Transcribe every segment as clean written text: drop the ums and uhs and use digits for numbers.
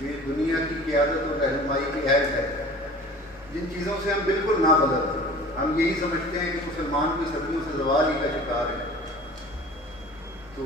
یہ دنیا کی قیادت اور رہنمائی کی عہد ہے، جن چیزوں سے ہم بالکل نہ بدلتے. ہم یہی سمجھتے ہیں کہ مسلمان بھی صدیوں سے زوال ہی کا شکار ہے. تو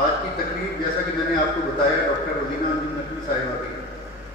آج کی تقریب، جیسا کہ میں نے آپ کو بتایا، ڈاکٹر روزینہ انجم نقوی صاحبہ کی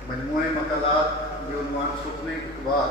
مجموعہ مقالات جو عنوان سخن اقبال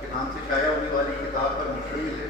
کے نام سے شائع ہونے والی کتاب پر مشتمل ہے.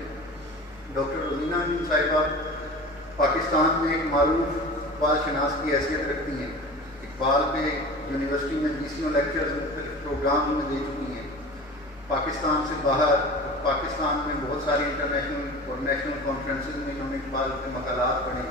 ڈاکٹر روزینہ انجم صاحبہ پاکستان میں ایک معروف اقبال شناس کی حیثیت رکھتی ہیں. اقبال پہ یونیورسٹی میں BCO لیکچرز مختلف پروگرام میں دے چکی ہیں. پاکستان سے باہر پاکستان میں بہت ساری انٹرنیشنل اور نیشنل کانفرنسز میں انہوں نے اقبال کے مقالات پڑھے.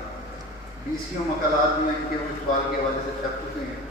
BCO مقالات جو ہیں ان کے وہ اقبال کے حوالے سے چھپ چکے ہیں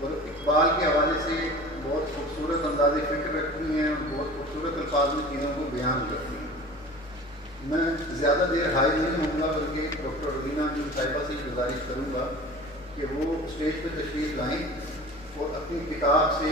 اور اقبال کے حوالے سے بہت خوبصورت انداز فکر رکھتی ہیں اور بہت خوبصورت الفاظ میں چیزوں کو بیان کرتی ہیں. میں زیادہ دیر حائل نہیں ہوں گا، بلکہ ڈاکٹر روزینہ انجم صاحبہ سے گزارش کروں گا کہ وہ اسٹیج پہ تشریف لائیں اور اپنی کتاب سے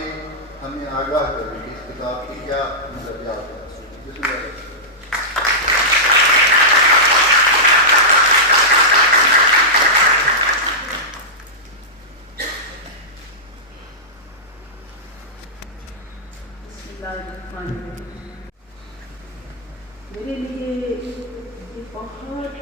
ہمیں آگاہ کریں کہ اس کتاب کی کیا نظریات ہیں. بسم اللہ. میرے لیے یہ بہت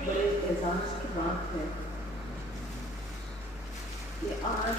بڑے اعزاز کی بات ہے کہ آج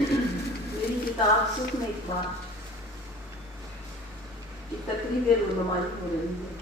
میری کتاب سخن اقبال کی تقریب رونمائی ہو رہی ہے.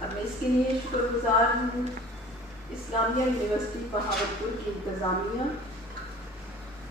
اب میں اس کے لیے شکر گزار ہوں اسلامیہ یونیورسٹی بہاولپور کی انتظامیہ،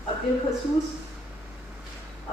اب بالخصوص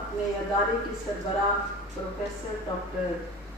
اپنے ادارے کے سربراہ پروفیسر ڈاکٹر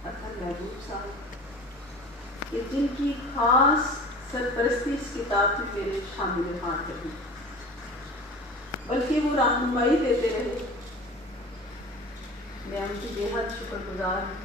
اطہر محبوب صاحب، کہ جن کی خاص سرپرستی اس کتاب کی میرے شامل ہاتھ رہی، بلکہ وہ رہنمائی دیتے رہے. میں ان کی بے حد شکر گزار ہوں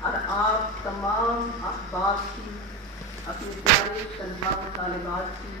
اور آپ تمام احباب کی، اپنے پیارے طلباء و طالبات کی،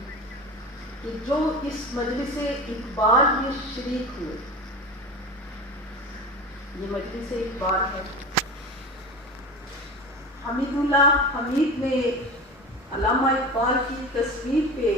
کہ جو اس مجلس اقبال میں شریک ہوئے. یہ مجلس اقبال ہے. حمید اللہ حمید نے علامہ اقبال کی تصویر پہ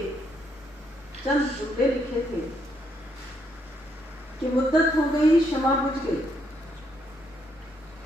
چند جملے لکھے تھے کہ مدت ہو گئی، شمع بجھ گئی،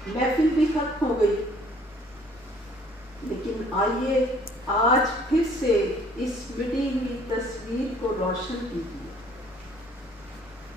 محفل بھی ختم ہو گئی، لیکن آئیے آج پھر سے اس مٹی ہوئی تصویر کو روشن کیجیے.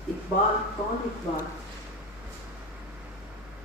اقبال کون اقبال؟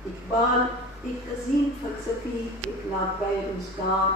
اقبال ایک عظیم فلسفی، ایک نابغہ روزگار،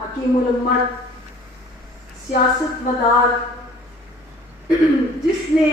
حکیم الامت، سیاست مدار، جس نے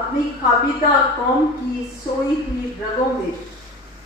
اپنی خوابیدہ قوم کی سوئی ہوئی رگوں میں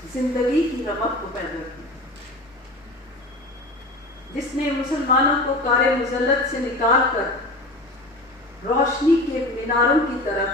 زندگی کی رمق کو پیدا کی، جس نے مسلمانوں کو کار مذلت سے نکال کر روشنی کے میناروں کی طرف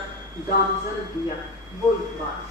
گامزن کیا، وہ اقبال۔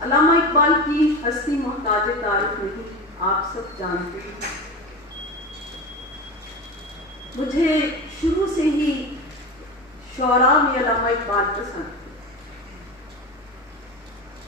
علامہ اقبال کی ہستی محتاج تعریف نہیں، آپ سب جانتے ہیں۔ مجھے شروع سے ہی شعراء میں علامہ اقبال پسند تھے،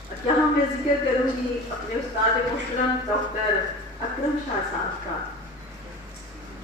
اور یہاں میں ذکر کروں گی اپنے استاد محترم ڈاکٹر اکرم شاہ صاحب کا،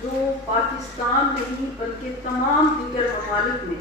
جو پاکستان نہیں بلکہ تمام دیگر ممالک میں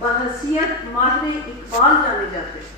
بحیثیت ماہر اقبال جانے جاتے ہیں۔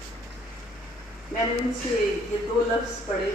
میں نے ان سے یہ 2 لفظ پڑھے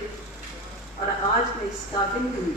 اور آج میں اس قابل ہوئی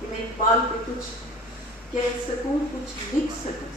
کہ میں اقبال پہ کچھ کہہ سکوں، کچھ لکھ سکوں،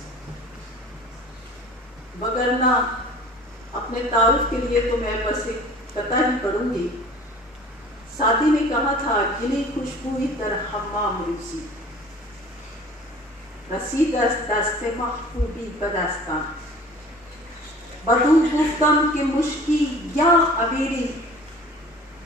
وگرنہ اپنے تعارف کے لیے تو میں بس ایک قطعہ ہی پڑھوں گی۔ سعدی نے کہا تھا، گلی خوشبوئی در حمام روسی، رسید از دست محبوبی بدستان، بدو گفتم که مشکی یا عبیری،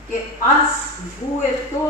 که از بوی تو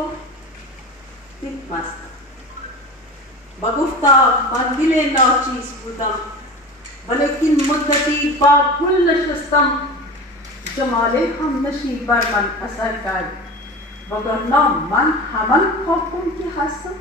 دل مستم، بگفتا من دل ناچیز بودم، ولیکن مدتی با گل نشستم، جمال هم نشی بر من اثر کرد، وگرنہ من حمل خواهم که هستم۔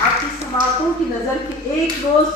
آپ کی سماعتوں کی نظر کہ ایک روز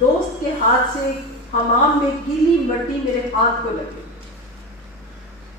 دوست کے ہاتھ سے حمام میں گیلی مٹی میرے ہاتھ کو لگی،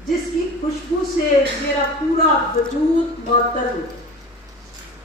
جس کی خوشبو سے میرا پورا وجود معطر ہو۔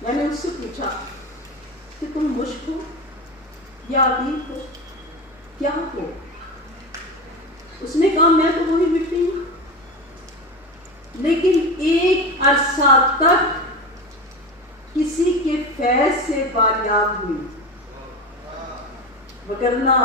میں نے اس سے پوچھا کہ تم مشک ہو یا عبیر ہو، کیا ہو؟ اس نے کہا میں تو وہی مٹی ہوں، لیکن ایک عرصہ تک کسی کے فیض سے باریاب ہوئی، وگرنہ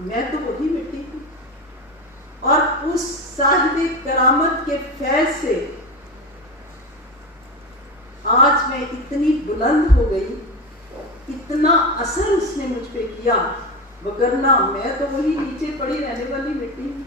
میں تو وہی مٹی ہوں، اور اس صاحب کرامت کے فیض سے آج میں اتنی بلند ہو گئی، اتنا اثر اس نے مجھ پہ کیا، وگرنہ میں تو وہی نیچے پڑی رہنے والی مٹی ہوں۔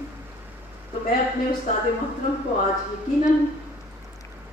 تو میں اپنے استاد محترم کو آج یقیناً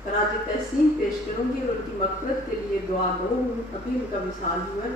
خراج تحسین پیش کروں گی اور ان کی مغفرت کے لیے دعا کروں، ابھی ان کا وصال ہوا ہے۔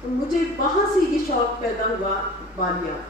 تو مجھے وہاں سے یہ شوق پیدا ہوا اقبالیات،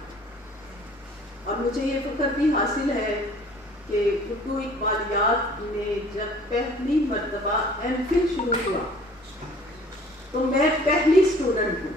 اور مجھے یہ فخر بھی حاصل ہے کہ اردو اقبالیات میں جب پہلی مرتبہ ایم فل شروع ہوا تو میں پہلی اسٹوڈنٹ ہوں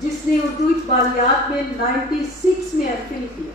جس نے اردو اقبالیات میں 96 میں ایم فل کیا،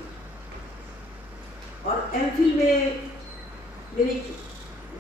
اور ایم فل میں میری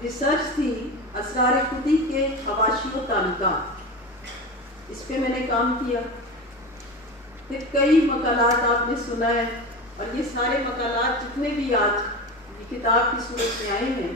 ریسرچ تھی اسرار خودی کے حواشی و تعلقات، اس پہ میں نے کام کیا۔ پھر کئی مقالات آپ نے سنا ہے، اور یہ سارے مقالات جتنے بھی آج یہ کتاب کی صورت میں آئے ہیں،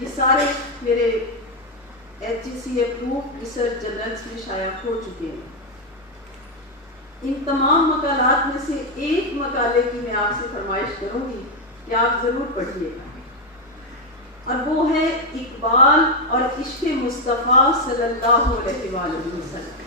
یہ سارے میرے HGC اپرووڈ ریسرچ جرنلز میں شائع ہو چکے ہیں۔ ان تمام مقالات میں سے ایک مقالے کی میں آپ سے فرمائش کروں گی کہ آپ ضرور پڑھیے گا، اور وہ ہے اقبال اور عشق مصطفیٰ صلی اللہ علیہ وآلہ وسلم۔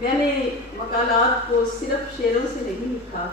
میں نے مقالات کو صرف شعروں سے نہیں لکھا،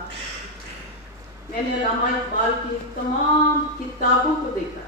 میں نے علامہ اقبال کی تمام کتابوں کو دیکھا،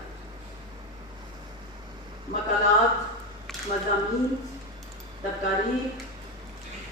مقالات، مضامین، تقاریر،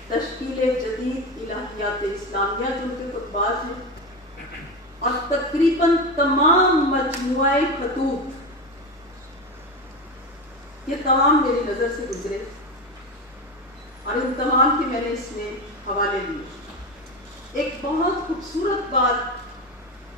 تشکیل جدید الہیات اسلامیہ جو کہ خطبات ہیں، اور تقریباً تمام مجموعہ خطوط، یہ تمام میری نظر سے گزرے، اور ان تمام کے میں نے اس میں حوالے دیے۔ ایک بہت خوبصورت بات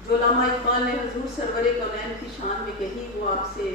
جو علامہ اقبال نے حضور سرور کونین کی شان میں کہی، وہ آپ سے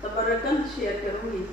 تبرکاً شیئر کروں گی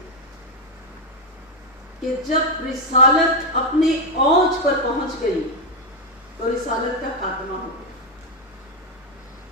کہ جب رسالت اپنے اوج پر پہنچ گئی تو رسالت کا خاتمہ ہو گیا،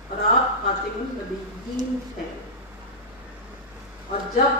اور آپ خاتم النبیین ہیں، اور جب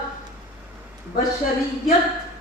بشریت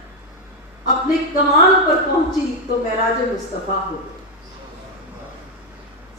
اپنے کمال پر پہنچی تو معراج مصطفیٰ ہو گئی۔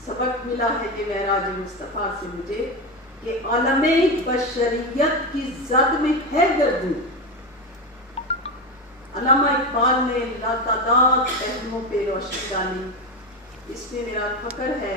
سبق ملا ہے یہ معراج مصطفیٰ سے مجھے کہ عالم بشریت کی زد میں ہے گردوں، علامہ اقبال نے لاتعداد پہلوؤں پہ روشنی ڈالی. اس میں میرا فخر ہے.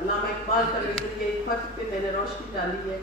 علامہ اقبال کا نظریہ فخر پہ میں نے روشنی ڈالی ہے.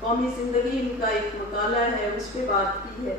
قومی زندگی ان کا ایک مطالعہ ہے، اس پہ بات کی ہے.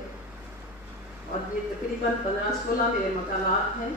اور یہ تقریباً 15-16 میرے مقالات ہیں.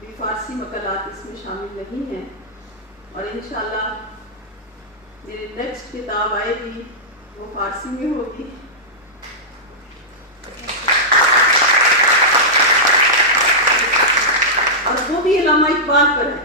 بھی فارسی مقالات اس میں شامل نہیں ہیں. اور انشاءاللہ میری نیکسٹ کتاب آئے گی، وہ فارسی میں ہوگی. اور وہ بھی علامہ اقبال پر ہے.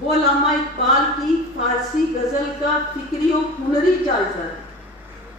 وہ علامہ اقبال کی فارسی غزل کا فکری و ہنری جائزہ ہے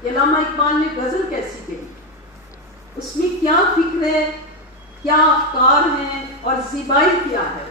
کہ علامہ اقبال نے غزل کیسی کہی، اس میں کیا فکر ہے، کیا افکار ہیں اور زیبائی کیا ہے.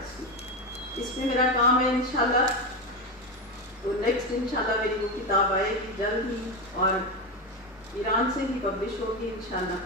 اس میں میرا کام ہے انشاءاللہ. تو نیکسٹ انشاءاللہ میری وہ کتاب آئے گی جلد ہی، اور ایران سے ہی پبلش ہوگی انشاءاللہ.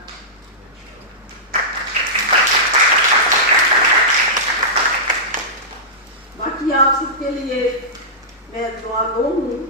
باقی آپ سب کے لیے میں دعا گو ہوں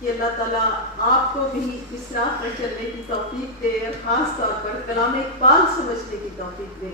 کہ اللہ تعالیٰ آپ کو بھی اس راہ پر چلنے کی توفیق دے، اور خاص طور پر کلام اقبال سمجھنے کی توفیق دے.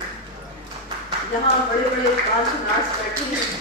یہاں بڑے بڑے اقبال شناس بیٹھے ہیں.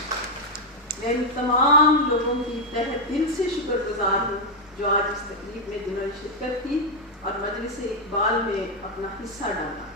میں ان تمام لوگوں کی تہہ دل سے شکر گزار ہوں جو آج اس تقریب میں جنہوں نے شرکت کی اور مجلس اقبال میں اپنا حصہ ڈالا.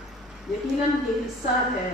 یقیناً یہ حصہ ہے،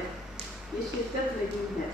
یہ شرکت نہیں ہے.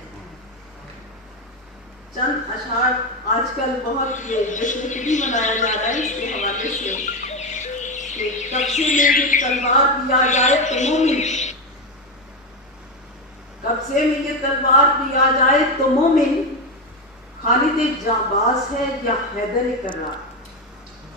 چند اشعار آج کل بہت یہ جشن بھی منایا جا رہا ہے اس کے حوالے سے کہ قبضے میں یہ تلوار دیا جائے تو مومن، قبضے میں یہ تلوار دیا جائے تو مومن، خالد جانباز ہے یا حیدر کرار.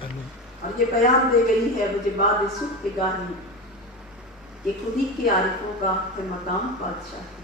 اور یہ بیان دے گئی ہے مجھے بعد صبح کے گاہی کہ خودی کے عارفوں کا ہے مقام بادشاہ،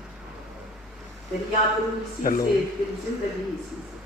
پھر یاد روح اسی سے، پھر زندگی اسی سے.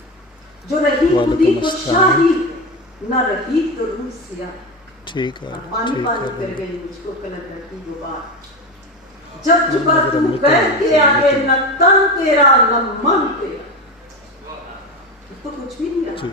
جو رہی خودی تو شاہی، نہ رہی تو روح سیاہ. ٹھیک ہے. پانی پانی کر گئی مجھ کو کلندر کی غبار. جب جھکا تو بیٹھ کے آگے، نہ تن تیرا نہ من تیرا. تو کچھ بھی نہیں رہا.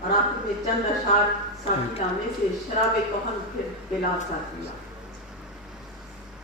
اور آخر میں چند اشعار ساقی نامے سے. شراب کہن پھر پلا ساقیا،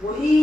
وہی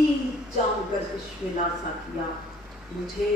جام گردش ملا ساقیا، مجھے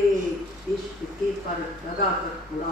عشق کے پر لگا کر پورا،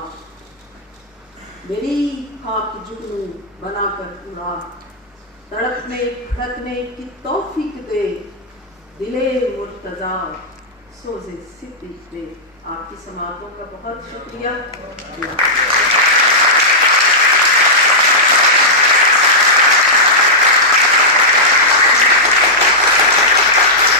میری خاک جگنو بنا کر پورا. تڑپنے پھڑکنے کی توفیق دے، دلے مرتضی سوزے صدیق دے. آپ کی سماعتوں کا بہت شکریہ.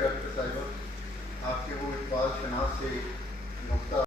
ڈاکٹر صاحبہ، آپ کے وہ اقبال شناس سے نقطہ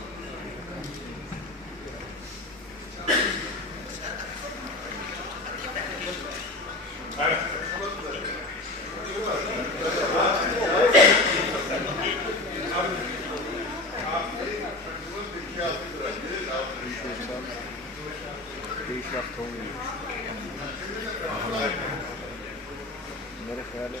میرے خیال ہے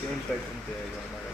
سیم پیٹرن پہ آئے گا ہمارا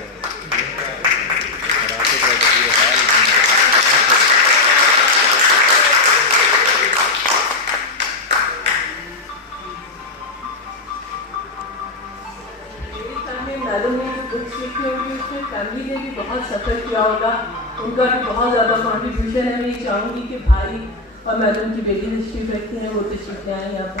فیملی نے بھی بہت سفر کیا ہوگا، ان کا بھی بہت زیادہ کنٹریبیوشن ہے. میں چاہوں گی کہ بھائی اور میڈم کی بیٹی تشریف رکھتے ہیں، وہ تشریف لے آئیں یہاں پر.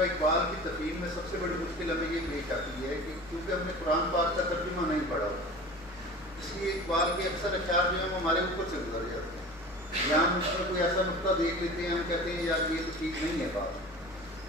دوسرا اقبال کی تفہیم میں سب سے بڑی مشکل ہمیں یہ پیش آتی ہے کہ کیونکہ ہم نے قرآن پاک کا ترجمہ نہیں پڑھا اس لیے اقبال کے اکثر اشعار جو ہیں وہ ہمارے اوپر سے گزر جاتے ہیں یا ہم اس میں کوئی ایسا نقطہ دیکھ لیتے ہیں ہم کہتے ہیں یار یہ تو ٹھیک نہیں ہے بات.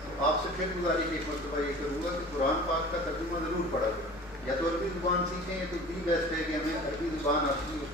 تو آپ سے پھر گزارش ایک مرتبہ یہ کروں گا کہ قرآن پاک کا ترجمہ ضرور پڑھا جائے. یا تو عربی زبان سیکھیں یا تو دی بیسٹ ہے کہ ہمیں عربی زبان آتی ہو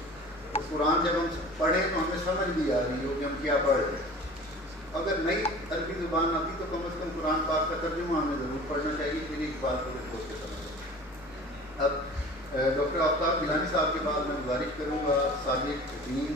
اور قرآن جب ہم پڑھیں تو ہمیں سمجھ بھی آ رہی ہو کہ ہم کیا پڑھ رہے ہیں. اگر نئی عربی زبان آتی تو کم از کم قرآن پاک کا ترجمہ ہمیں ضرور پڑھنا چاہیے پھر ایک بات کو سوچ کے سمجھ. اب ڈاکٹر آفتاب گیلانی صاحب کے بعد میں گزارش کروں گا صادق الدین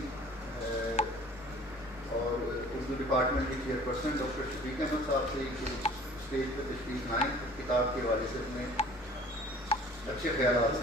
اور اردو ڈپارٹمنٹ کے چیئر پرسن ڈاکٹر شفیق احمد صاحب سے کہ اسٹیج پہ تشریف لائیں کتاب کے حوالے سے اپنے اچھے خیالات سے.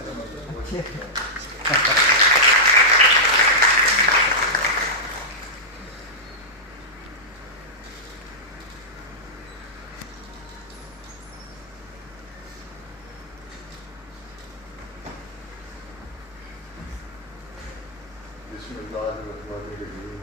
بسم اللہ الرحمن الرحیم.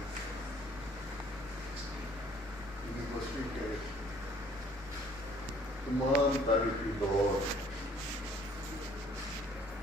یونیورسٹی کے تمام تاریخی دور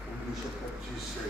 1925 سے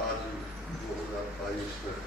آج 2022 تک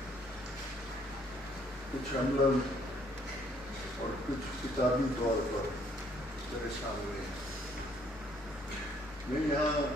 کچھ عملاً اور کچھ کتابی طور پر میرے سامنے میں یہاں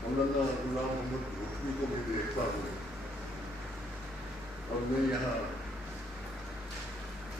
مولانا غلام محمد بھوٹنی کو بھی دیکھتا ہوں اور میں یہاں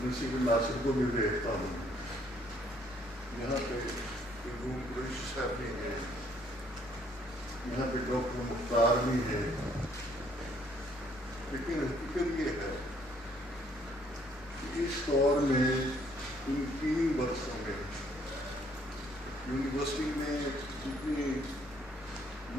نصیر ناصر کو بھی دیکھتا ہوں. یہاں پہ روم قریشی صاحب بھی ہیں, یہاں پہ ڈاکٹر مختار بھی ہیں. لیکن حقیقت یہ ہے کہ اس دور میں ان 3 برسوں میں یونیورسٹی میں جتنی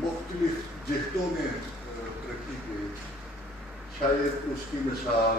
مختلف جہتوں میں ترقی کی شاید اس کی مثال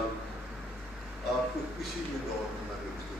آپ کو کسی بھی دور میں نہ ملتی.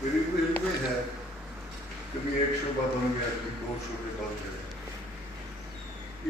میری علم میں ہے کبھی ایک شعبہ بن گیا کبھی 2 شعبے بن گئے.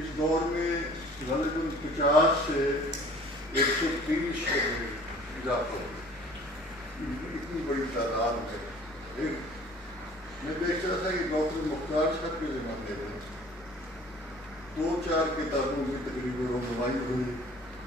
اس دور میں غالباً 50 سے 130 شعبے اضافہ ہو. اتنی بڑی تعداد میں میں دیکھ رہا تھا کہ ڈاکٹر مختار صاحب کے زمانے میں 2-4 کتابوں کی تقریباً رونمائی ہوئی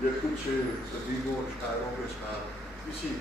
یا کچھ ادیبوں اور شاعروں کے ساتھ اسی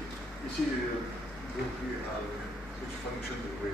گروپ کے حال میں کچھ فنکشن ہوئے.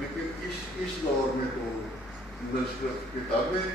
لیکن اس دور میں تو نہ صرف کتابیں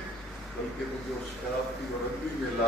بلکہ وہ جو ثقافتی اور ادبی میلہ